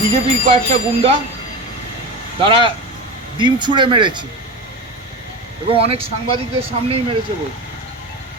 বিজেপির কয়েকটা গুন্ডা তারা ডিম ছুঁড়ে মেরেছে এবং অনেক সাংবাদিকদের সামনেই মেরেছে বল।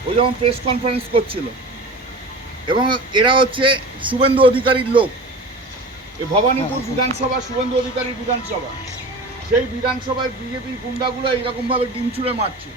ও যখন প্রেস কনফারেন্স করছিল, এবং এরা হচ্ছে শুভেন্দু অধিকারীর লোক। এই ভবানীপুর বিধানসভা শুভেন্দু অধিকারীর বিধানসভা, সেই বিধানসভায় বিজেপির গুন্ডাগুলো এইরকমভাবে ডিম ছুঁড়ে মারছে।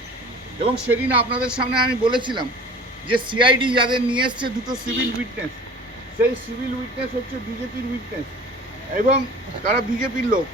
এবং সেদিন আপনাদের সামনে আমি বলেছিলাম যে সিআইডি যাদের নিয়ে এসছে দুটো সিভিল উইটনেস, সেই সিভিল উইটনেস হচ্ছে বিজেপির উইটনেস এবং তারা বিজেপির লোক।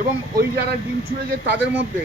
এবং ওই যারা ডিম ছুঁড়েছে তাদের মধ্যে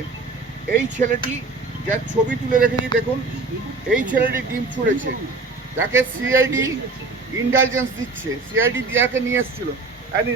এই ছেলেটি, যার ছবি তুলে রেখেছি দেখুন, এই ছেলেটি ডিম ছুঁড়েছে, যাকে সিআইডি ইন্টেলিজেন্স দিচ্ছে, সিআইডি যাকে নিয়ে এসেছিল।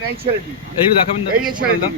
এই ছেলেটি, এই যে ছেলেটি,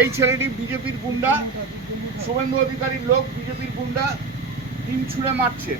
এই ছেলেটি বিজেপির গুন্ডা, শুভেন্দু অধিকারীর লোক, বিজেপির গুন্ডা ডিম ছুঁড়ে মারছে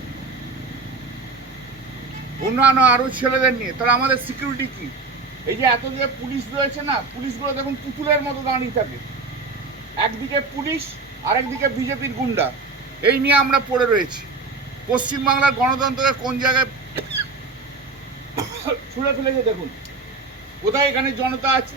অন্যান্য আরো ছেলেদের নিয়ে। তারা আমাদের সিকিউরিটি কি? এই যে এত যে পুলিশ রয়েছে না, পুলিশগুলো দেখুন পুতুলের মতো দাঁড়িয়ে থাকে, একদিকে পুলিশ আর একদিকে বিজেপির গুন্ডা। এই নিয়ে আমরা পড়ে রয়েছি। পশ্চিমবাংলার গণতন্ত্রকে কোন জায়গায় ছুঁড়ে ফেলেছে দেখুন, কোথায় এখানে জনতা আছে।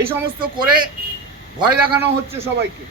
এই সমস্ত করে ভয় দেখানো হচ্ছে সবাইকে।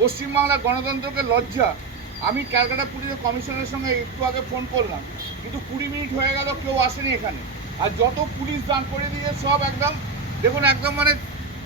পশ্চিমবাংলার গণতন্ত্রকে লজ্জা। আমি ক্যালকাটা পুলিশের কমিশনারের সঙ্গে একটু আগে ফোন করলাম, কিন্তু 20 মিনিট হয়ে গেল, কেউ আসেনি এখানে। আর যত পুলিশ দান করে দিয়ে সব একদম দেখুন, একদম মানে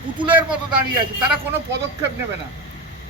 পুতুলের মতো দাঁড়িয়ে আছে, তারা কোনো পদক্ষেপ নেবে না।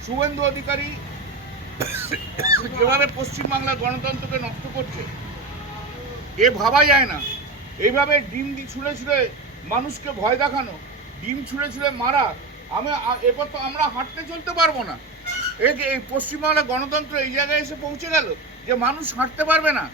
শুভেন্দু অধিকারী যেভাবে পশ্চিমবাংলার গণতন্ত্রকে নষ্ট করছে, এ ভাবা যায় না। এইভাবে ডিম ছুঁড়ে ছুঁড়ে মানুষকে ভয় দেখানো, ডিম ছুঁড়ে ছুঁড়ে মারা, এরপর তো আমরা হাঁটতে চলতে পারবো না। এই পশ্চিমবাংলার গণতন্ত্র এই জায়গায় এসে পৌঁছে গেল যে মানুষ হাঁটতে পারবে না।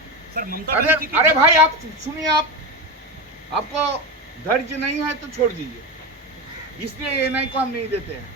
अरे भाई आप सुनिए, आपको धैर्य नहीं है तो छोड़ दीजिए, इसलिए ये नहीं को हम नहीं देते हैं।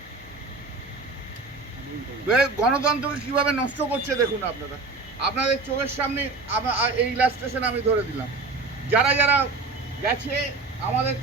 গণতন্ত্রকে কিভাবে নষ্ট করছে দেখুন আপনারা, আপনাদের চোখের সামনে। এই ইলাস্ট্রেশন আমি ধরে দিলাম। যারা যারা গেছে, আমাদের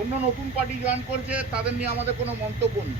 অন্য নতুন পার্টি জয়েন করছে, তাদের নিয়ে আমাদের কোনো মন্তব্য নেই,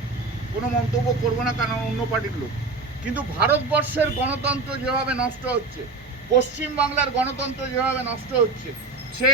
কোনো মন্তব্য করবো না, কারণ অন্য পার্টির লোক। কিন্তু ভারতবর্ষের গণতন্ত্র যেভাবে নষ্ট হচ্ছে, পশ্চিমবাংলার গণতন্ত্র যেভাবে নষ্ট হচ্ছে, সে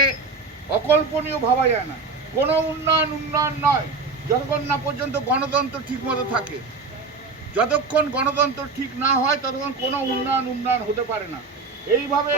অকল্পনীয় ভাবা যায় না। কোনো উন্নয়ন নয় যতক্ষণ না পর্যন্ত গণতন্ত্র ঠিকমতো থাকে। যতক্ষণ গণতন্ত্র ঠিক না হয় ততক্ষণ কোনো উন্নয়ন হতে পারে না। এইভাবে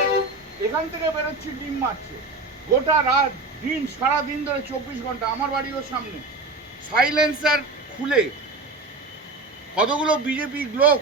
এখান থেকে বেরোচ্ছি, ডিম মারছে গোটা রাত, দিন, সারা দিন ধরে 24 ঘন্টা। আমার বাড়িও সামনে, সাইলেন্সার খুলে কতগুলো বিজেপি লোক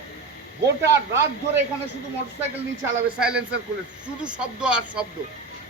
গোটা রাত ধরে এখানে শুধু মোটরসাইকেল নিয়ে চালাবে, সাইলেন্সার খুলে, শুধু শব্দ আর শব্দ।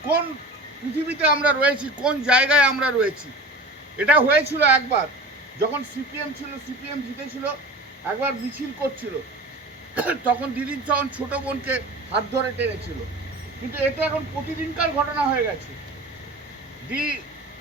কোন পৃথিবীতে আমরা রয়েছি, কোন জায়গায় আমরা রয়েছি? এটা হয়েছিল একবার যখন সিপিএম ছিল, সিপিএম জিতেছিল, একবার মিছিল করছিল, তখন দিদির যখন ছোট বোনকে হাত ধরে টেনেছিল। কিন্তু এটা এখন প্রতিদিনকার ঘটনা হয়ে গেছে।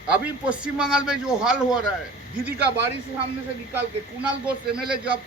अभी पश्चिम बंगाल में जो हाल हो रहा है, दीदी का बाड़ी से सामने से निकाल के कुणाल घोष एमएलए जब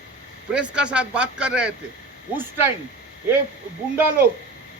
प्रेस का साथ बात कर रहे थे, उस टाइम ये गुंडा लोग,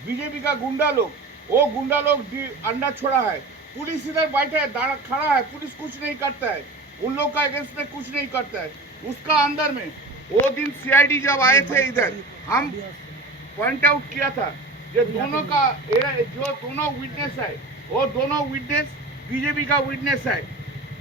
बीजेपी का गुंडा लोग, वो गुंडा लोग अंडा छोड़ा है। पुलिस इधर बैठा है, खड़ा है, पुलिस कुछ नहीं करता है, उन लोग का अगेंस्ट में कुछ नहीं करता है। उसका अंदर में वो दिन सीआईडी जब आए थे इधर, हम पॉइंट आउट किया था कि दोनों का जो दोनों विटनेस है, वो दोनों विटनेस बीजेपी का विटनेस है,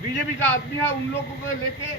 बीजेपी का आदमी है। उन लोगों को लेके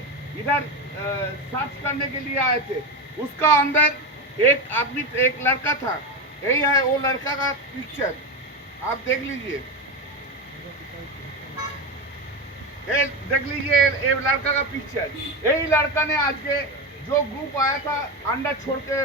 इधर सर्च करने के लिए आए थे। उसका अंदर एक आदमी, एक लड़का था, यही है वो लड़का का पिक्चर, आप देख लीजिए, देख लीजिए ये लड़का का पिक्चर। यही लड़का ने आज के जो ग्रुप आया था अंडा छोड़ के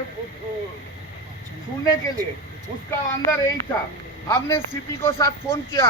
छूने के लिए, उसका अंदर यही था। हमने सीपी को साथ फोन किया,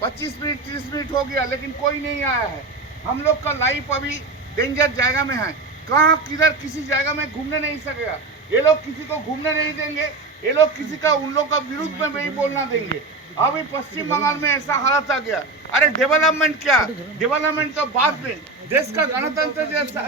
25 मिनट 30 मिनट हो गया, लेकिन कोई नहीं आया है। हम लोग का लाइफ अभी डेंजर जगह में है, कहाँ किधर किसी जगह में घूमने नहीं सकेगा। ये लोग किसी को घूमने नहीं देंगे, ये लोग किसी का उन लोग का विरुद्ध में नहीं बोलना देंगे। अभी पश्चिम बंगाल में ऐसा हालत आ गया। अरे डेवलपमेंट क्या, डेवलपमेंट तो बाद में, देश का गणतंत्र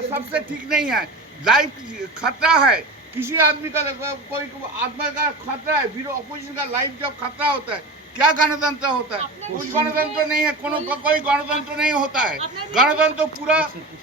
सबसे ठीक नहीं है। लाइफ खतरा है, किसी आदमी का, कोई आदमी का खतरा है, अपोजिशन का लाइफ जब खतरा होता है, क्या गणतंत्र होता है? कुछ गणतंत्र नहीं है, कोई गणतंत्र नहीं होता है। गणतंत्र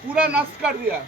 पूरा नष्ट कर दिया।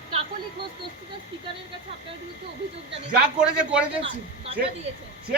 আপনার বিরুদ্ধে অভিযোগ জানিয়েছে, যা করেছে সে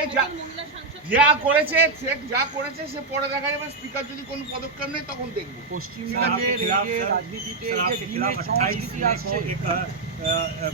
যা করেছে সে যা করেছে সে পরে দেখা যাবে। স্পিকার যদি কোনো পদক্ষেপ নেয় তখন দেখবো। পশ্চিমবঙ্গের এই যে রাজনীতিতে এই যে ডিমের সংস্কৃতি আসছে,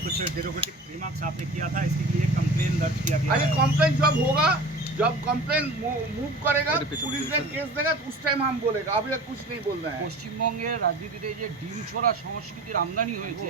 कुछ डेरोगेटिव रिमार्क्स आपने किया था, इसके लिए कंप्लेन दर्ज किया गया अरे है। कंप्लेन जब कंप्लेन मूव करेगा पुलिस ने केस देगा तो उस टाइम हम बोलेगा, अभी कुछ नहीं बोलना है। পশ্চিমবঙ্গের রাজনীতিতে এই যে ডিম ছোড়া সংস্কৃতির আমদানি হয়েছে,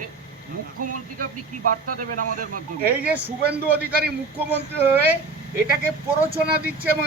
মুখ্যমন্ত্রীকে আপনি কি বার্তা দেবেন আমাদের মাধ্যমে? এই যে শুভেন্দু অধিকারী মুখ্যমন্ত্রী হয়ে এটাকে প্ররোচনা দিচ্ছে এবং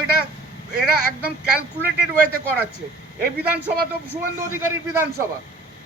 এরা একদম ক্যালকুলেটেড ওয়েতে করাচ্ছে। এই বিধানসভা তো শুভেন্দু অধিকারীর বিধানসভা,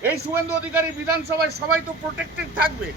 এই শুভেন্দু অধিকারী বিধানসভায় সবাই তো প্রোটেক্টেড থাকবে।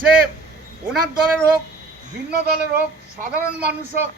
সে ওনার দলের হোক, ভিন্ন দলের হোক, সাধারণ মানুষ হোক,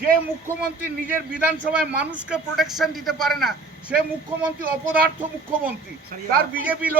যে মুখ্যমন্ত্রী নিজের বিধানসভায় মানুষকে প্রোটেকশন দিতে পারে না সে মুখ্যমন্ত্রী অপদার্থ মুখ্যমন্ত্রী। তার বিজেপির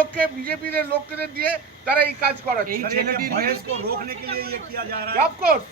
লোকদের দিয়ে তারা এই কাজ করাচ্ছে। सर, ये वॉयस को रोकने के लिए ये किया जा रहा है। ऑफ कोर्स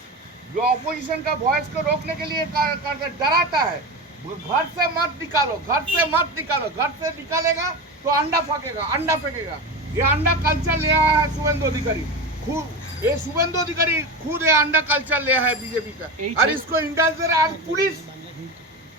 जो ऑपोजिशन का वॉइस को रोकने के लिए डराता है, घर से मत निकालो, घर से निकालेगा तो अंडा फेंकेगा। ये अंडा कल्चर ले आया है शुभेंदु अधिकारी खुद ये अंडा कल्चर ले आया है बीजेपी का, और इसको इंडल्ज दे रहा है। पुलिस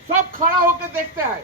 सब खड़ा होके देखते हैं,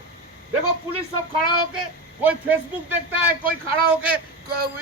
देखो पुलिस सब खड़ा होके, कोई फेसबुक देखता है, कोई खड़ा होके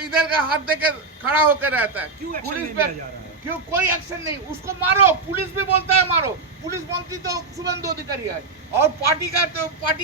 इधर का हाथ देके खड़ा होके रहता है। क्यों एक्शन पुलिस नहीं पे लिया जा रहा है? क्यों कोई एक्शन नहीं, उसको मारो। पुलिस भी बोलता है मारो, पुलिस मंत्री तो शुभेंदु अधिकारी है और पार्टी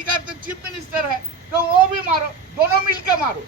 का तो चीफ मिनिस्टर है, तो वो भी मारो, दोनों मिलके मारो।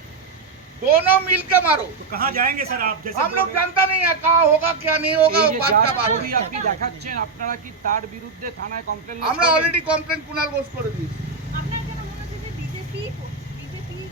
तो कहाँ जाएंगे सर आप? जैसे हम लोग जानता नहीं है कहाँ होगा क्या नहीं होगा, এই वो যে बात का যার बात ছবি है। আপনি দেখাচ্ছেন, আপনারা কি তার বিরুদ্ধে থানায় কমপ্লেন আমরা অলরেডি কমপ্লেন কুণাল ঘোষ করে দিয়েছি। আপনার কেন মনে হচ্ছে যে বিজেপি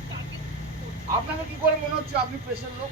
টার্গেট করছে? আপনাকে কি করে মনে হচ্ছে আপনি প্রেসের লোক?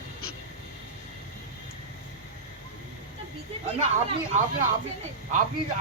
বিজেপি না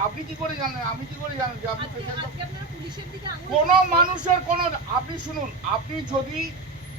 আপনি কি করে জানেন? আমি কি করে জানেন যে আপনি প্রেসের লোক? আজকে আপনারা পুলিশের দিকে আঙুল কোনো মানুষের কোনো, আপনি শুনুন, আপনি যদি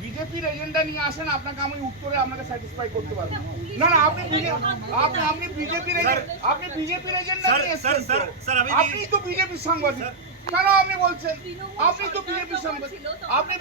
বিজেপির এজেন্ডা নিয়ে আসেন আপনাকে আমি উত্তরে আপনাকে স্যাটিসফাই করতে পারবো না। আপনি বিজেপির এজেন্ডা নিয়ে सर এসেছেন सर তো। सर अभी আপনি তো বিজেপির সাংবাদিক, কেন আপনি বলছেন আপনি তো বিজেপির সাংবাদিক? আপনি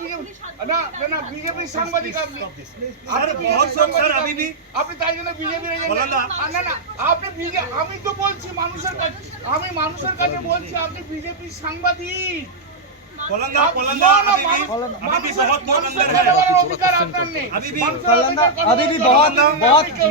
বিজেপির সাংবাদিক আপনি सर बहुत लोग सर अभी भी আপনি তাই জন্য বিজেপির এজেন্ডা না আপনি আমি তো বলছি মানুষের কাছে বলছি আপনি বিজেপির সাংবাদিক। पोलंदा अभी भी बहुत लोग अंदर है। अधिकार আপনার নেই, अभी भी अभी भी बहुत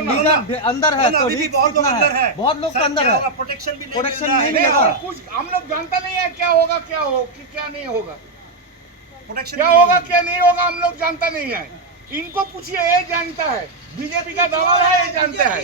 लीडर अंदर है, तो अभी भी बहुत लोग अंदर है। बहुत लोग सर, अंदर क्या है, होगा? प्रोटेक्शन भी प्रोटेक्शन नहीं नहीं मिल रहा है। मिलेगा। कुछ हम लोग जानता नहीं है क्या होगा क्या नहीं होगा, प्रोटेक्शन क्या भी होगा नहीं क्या नहीं होगा हम लोग जानता नहीं है। इनको पूछिए, ये जानता है, बीजेपी का दलाल है, ये जानता है,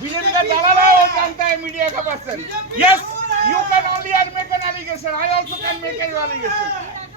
बीजेपी का दलाल है, वो जानता है मीडिया का person. Yes you can only make an allegation, I also can make an allegation.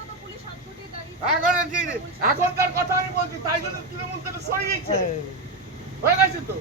তো পুলিশ হাত গুটিয়ে দাঁড়িয়ে এখনকার কথা আমি বলছি, তাই জন্য তৃণমূলকে তো সরিয়েছে, হয়ে গেছে তো।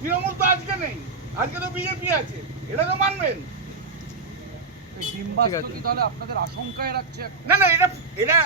তৃণমূল তো আজকে নেই, আজকে তো বিজেপি আছে, এটা তো মানবেন। ডিম্বাস্তী দলে আপনাদের আশঙ্কায় রাখছে। না এরা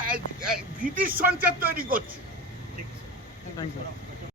ভীতির সঞ্চার তৈরি করছে। ठीक है।